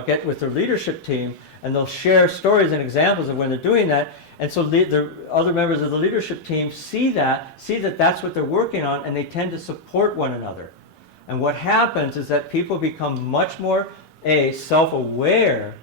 get with their leadership team and they'll share stories and examples of when they're doing that. And so the other members of the leadership team see that that's what they're working on, and they tend to support one another. And what happens is that people become much more self-aware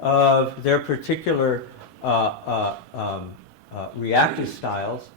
of their particular reactive styles,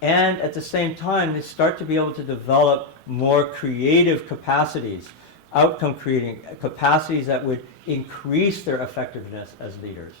and at the same time they start to be able to develop more creative capacities, outcome creating capacities that would increase their effectiveness as leaders.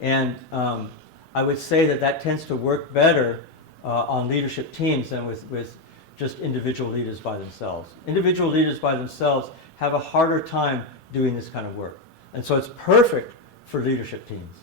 And I would say that tends to work better on leadership teams than with just individual leaders by themselves. Individual leaders by themselves have a harder time doing this kind of work. And so it's perfect for leadership teams.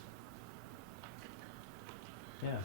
Yeah.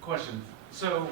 Question. So,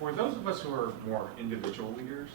for those of us who are more individual leaders,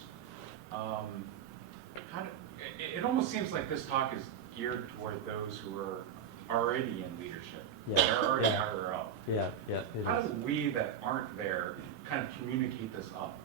it almost seems like this talk is geared toward those who are already in leadership. Yeah. They're already Yeah. higher up. Yeah, it How is. do we that aren't there kind of communicate this up?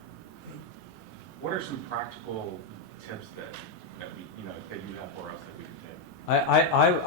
What are some practical tips that we, that you have for us that we can take?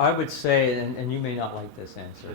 I would say, and you may not like this answer,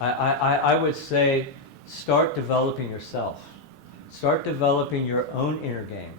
I would say start developing yourself. start developing your own inner game.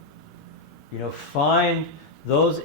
You know, find those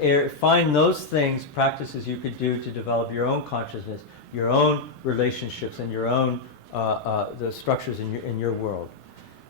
things, practices you could do to develop your own consciousness, your own relationships, and your own the structures in your world.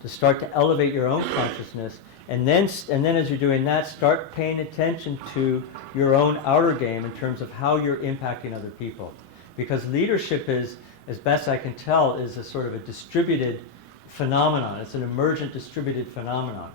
To start to elevate your own consciousness, and then as you're doing that, start paying attention to your own outer game in terms of how you're impacting other people. Because leadership is, as best I can tell, is a sort of a distributed phenomenon. It's an emergent distributed phenomenon.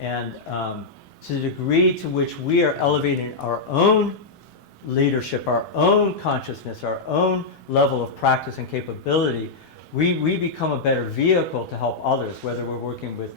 And to the degree to which we are elevating our own leadership, our own consciousness, our own level of practice and capability, we become a better vehicle to help others, whether we're working with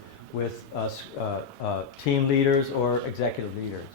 team leaders or executive leaders.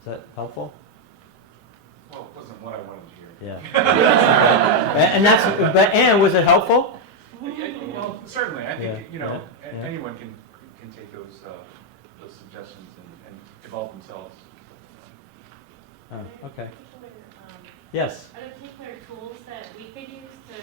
Is that helpful? Well, it wasn't what I wanted to hear. Yeah. And was it helpful? Well, certainly, I think, Yeah. anyone can take those suggestions and develop themselves. Okay. Yes. Are there particular tools that we could use to,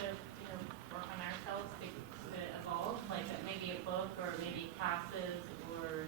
work on ourselves to evolve? Like maybe a book or maybe classes or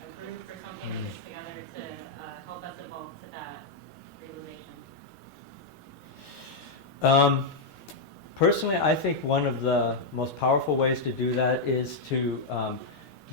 a group or something that gets together to help us evolve to that realization? Personally, I think one of the most powerful ways to do that is to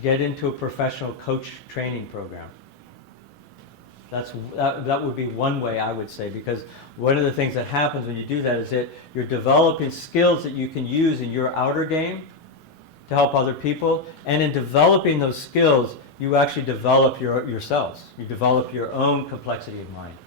get into a professional coach training program. That would be one way, I would say, because one of the things that happens when you do that is that you're developing skills that you can use in your outer game to help other people, and in developing those skills, you actually develop yourselves. You develop your own complexity of mind.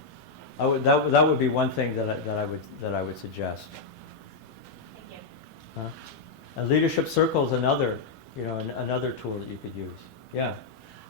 That would be one thing that I would suggest. Thank you. And leadership circle is another tool that you could use. Yeah.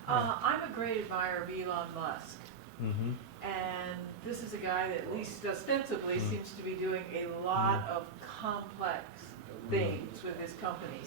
I'm a great admirer of Elon Musk. Mm-hmm. And this is a guy that at least ostensibly seems to be doing a lot of complex things with his companies.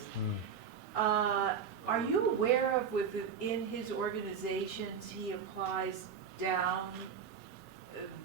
Are you aware of within his organizations he applies down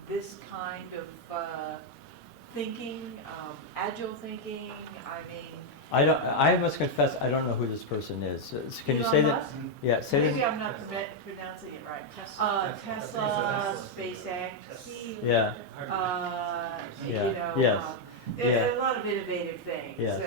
this kind of thinking, agile thinking? I mean, I must confess, I don't know who this person is. Can you say that? Yeah, say maybe that. I'm not pronouncing it right. Tesla, SpaceX. Yeah. There's a lot of innovative things. Yes,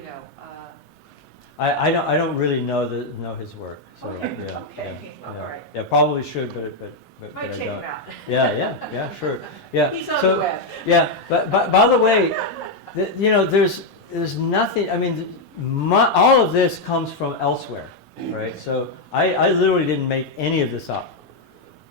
yeah. I don't really know his work. So Okay, yeah, okay, yeah, all yeah. right. Yeah, probably should, but Might I check don't. him out. Yeah, sure. Yeah. He's on so, the web. Yeah, but by the way, there's nothing. I mean, all of this comes from elsewhere, right? So I literally didn't make any of this up.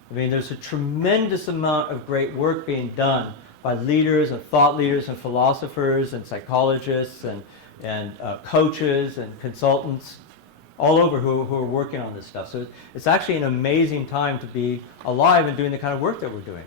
I mean, there's a tremendous amount of great work being done by leaders and thought leaders and philosophers and psychologists and coaches and consultants all over who are working on this stuff. So it's actually an amazing time to be alive and doing the kind of work that we're doing.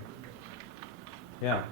Yeah.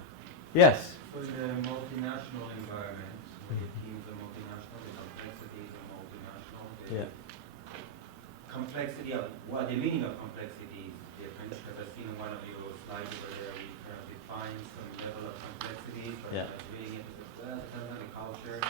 Yes. For the multinational environment, where your teams are multinational, the complexities are multinational, the complexity of what the meaning of complexity is different, because I've seen in one of your slides over there, you kind of define some level of complexity, but Yeah. like reading it as well, depends on the culture,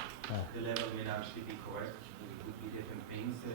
the level may not actually be correct. It could be different things to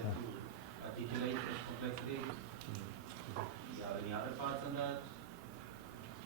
articulate as complexity. Do you have any other thoughts on that?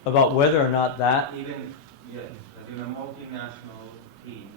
About whether or not that. Even, yes, as in a multinational teams,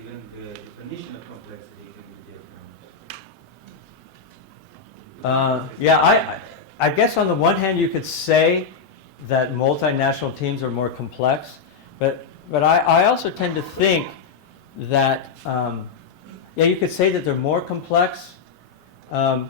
even the definition of complexity can be different. Yeah, I guess on the one hand you could say that multinational teams are more complex, but I also tend to think that, you could say that they're more complex, and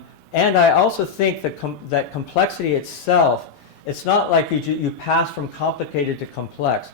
I also think that complexity itself, it's not like you pass from complicated to complex.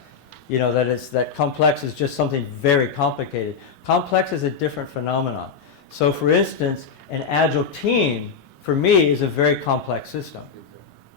That complex is just something very complicated. Complex is a different phenomenon. So for instance, an agile team, for me, is a very complex system.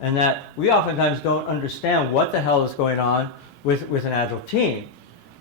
And that we oftentimes don't understand what the hell is going on with an agile team.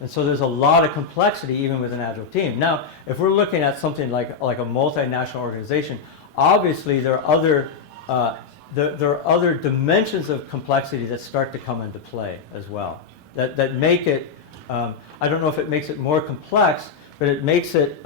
And so there's a lot of complexity even with an agile team. Now, if we're looking at something like a multinational organization, obviously there are other dimensions of complexity that start to come into play as well. That make it, I don't know if it makes it more complex, but it makes it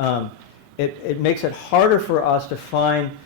it makes it harder for us to find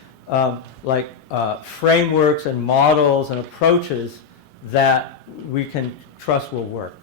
frameworks and models and approaches that we can trust will work.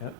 Yep.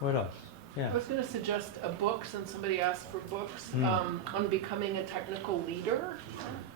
What else? Yeah. I was going to suggest a book, since somebody asked for books, on becoming a technical leader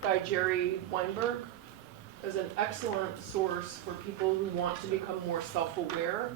by Jerry Weinberg, is an excellent source for people who want to become more self-aware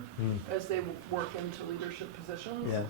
as they work into leadership positions. Yeah.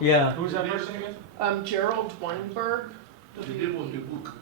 Yeah. Who's that person again? Gerald Weinberg. The name of the book.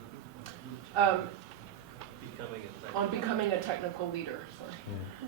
On becoming a technical leader. Sorry.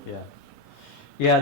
Yeah. Yeah.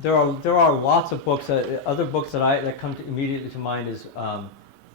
There are lots of books. Other books that come immediately to mind is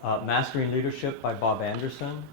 Mastering Leadership by Bob Anderson.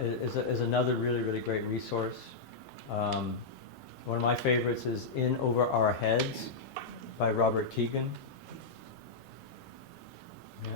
Is another really great resource. One of my favorites is In Over Our Heads by Robert Keegan. Yeah.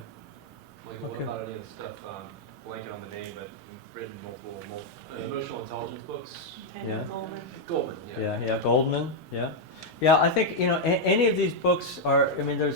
Michael, what about any of the stuff, blanking on the name, but you've written multiple emotional intelligence books? Yeah. Goldman, yeah. Yeah, Goldman, yeah. Yeah, I think, any of these books are, I mean, there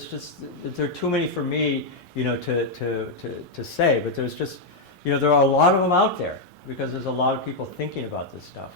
are too many for me, to say, but there's just, there are a lot of them out there because there's a lot of people thinking about this stuff.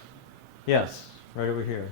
Yes, right over here.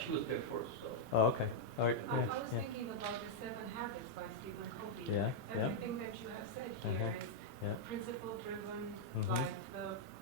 She was there first, so. Oh, okay. All right. I Yeah, was yeah. thinking about the 7 Habits by Stephen Covey. Yeah, yeah. Everything that you have said here is Yeah. principle-driven, Mhm. like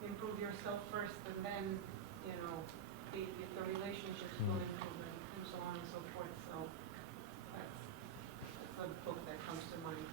improve yourself first, and then, if the relationships will improve, and so on and so forth. So that's a book that comes to mind.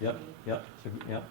Yep, yep, yep.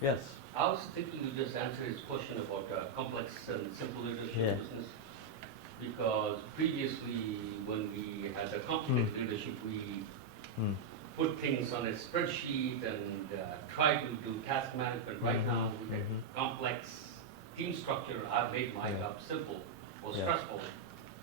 Yes. I was thinking you just answered his question about complex and simple leadership Yeah. business. Because previously, when we had the complicated leadership, we put things on a spreadsheet and try to do task management. Right now, with a complex team structure, I've made my job simple or Yeah. stressful,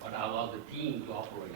but I allow the team to operate.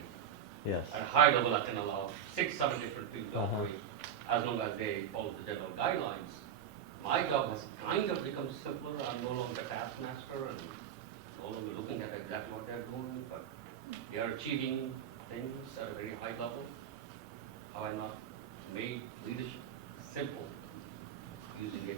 Yes. At a high level, I can allow 6, 7 different people to Uh-huh. operate, as long as they follow the general guidelines. My job has kind of become simpler. I'm no longer taskmaster and no longer looking at exactly what they're doing, but they are achieving things at a very high level. Have I not made leadership simple using a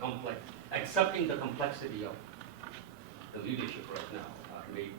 complex, accepting the complexity of the leadership right now? I've made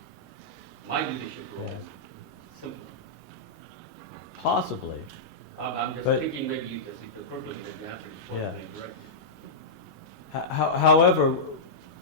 my leadership role simple. Possibly. I'm just But- thinking maybe you just quickly that you answered this Yeah. question directly. However,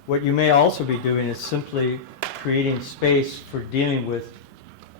what you may also be doing is simply creating space for dealing with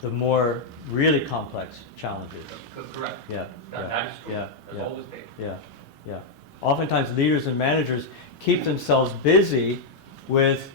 the more really complex challenges. Correct. Yeah. That is true. Yeah. That's Yeah. always there. Yeah, yeah. Oftentimes, leaders and managers keep themselves busy with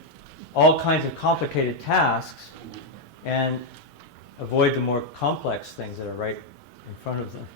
all kinds of complicated tasks and avoid the more complex things that are right in front of them.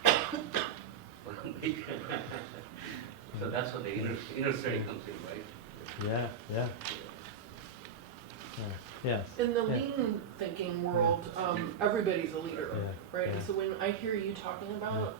So that's what the inner study comes in, right? Yeah, yeah. Yes. In the Yeah. lean thinking world, everybody's a leader, Yeah, right? yeah. And so when I hear you talking about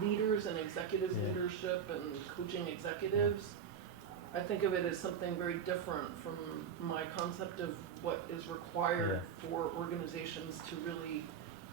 leaders and executives Yeah. leadership and coaching executives, I think of it as something very different from my concept of what is required for organizations to really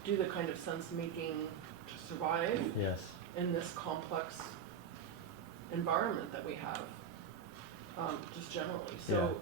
do the kind of sense making to survive Yes. in this complex environment that we have, just generally. So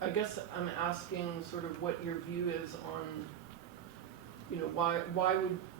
I guess I'm asking sort of what your view is on, why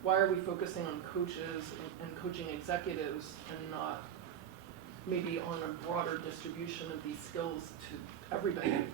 are we focusing on coaches and coaching executives and not maybe on a broader distribution of these skills to everybody,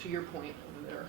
to your point over there?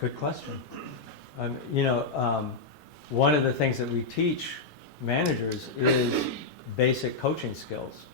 Good question. One of the things that we teach managers is basic coaching skills.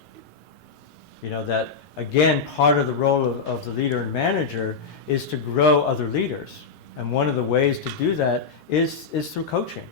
That, again, part of the role of the leader and manager is to grow other leaders. And one of the ways to do that is through coaching.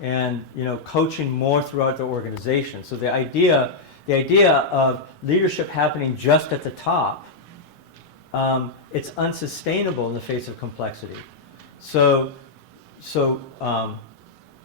And, coaching more throughout the organization. So the idea of leadership happening just at the top, it's unsustainable in the face of complexity. So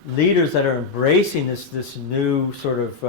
leaders that are embracing this new sort of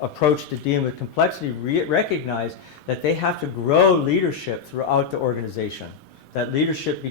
approach to dealing with complexity recognize that they have to grow leadership throughout the organization. That leadership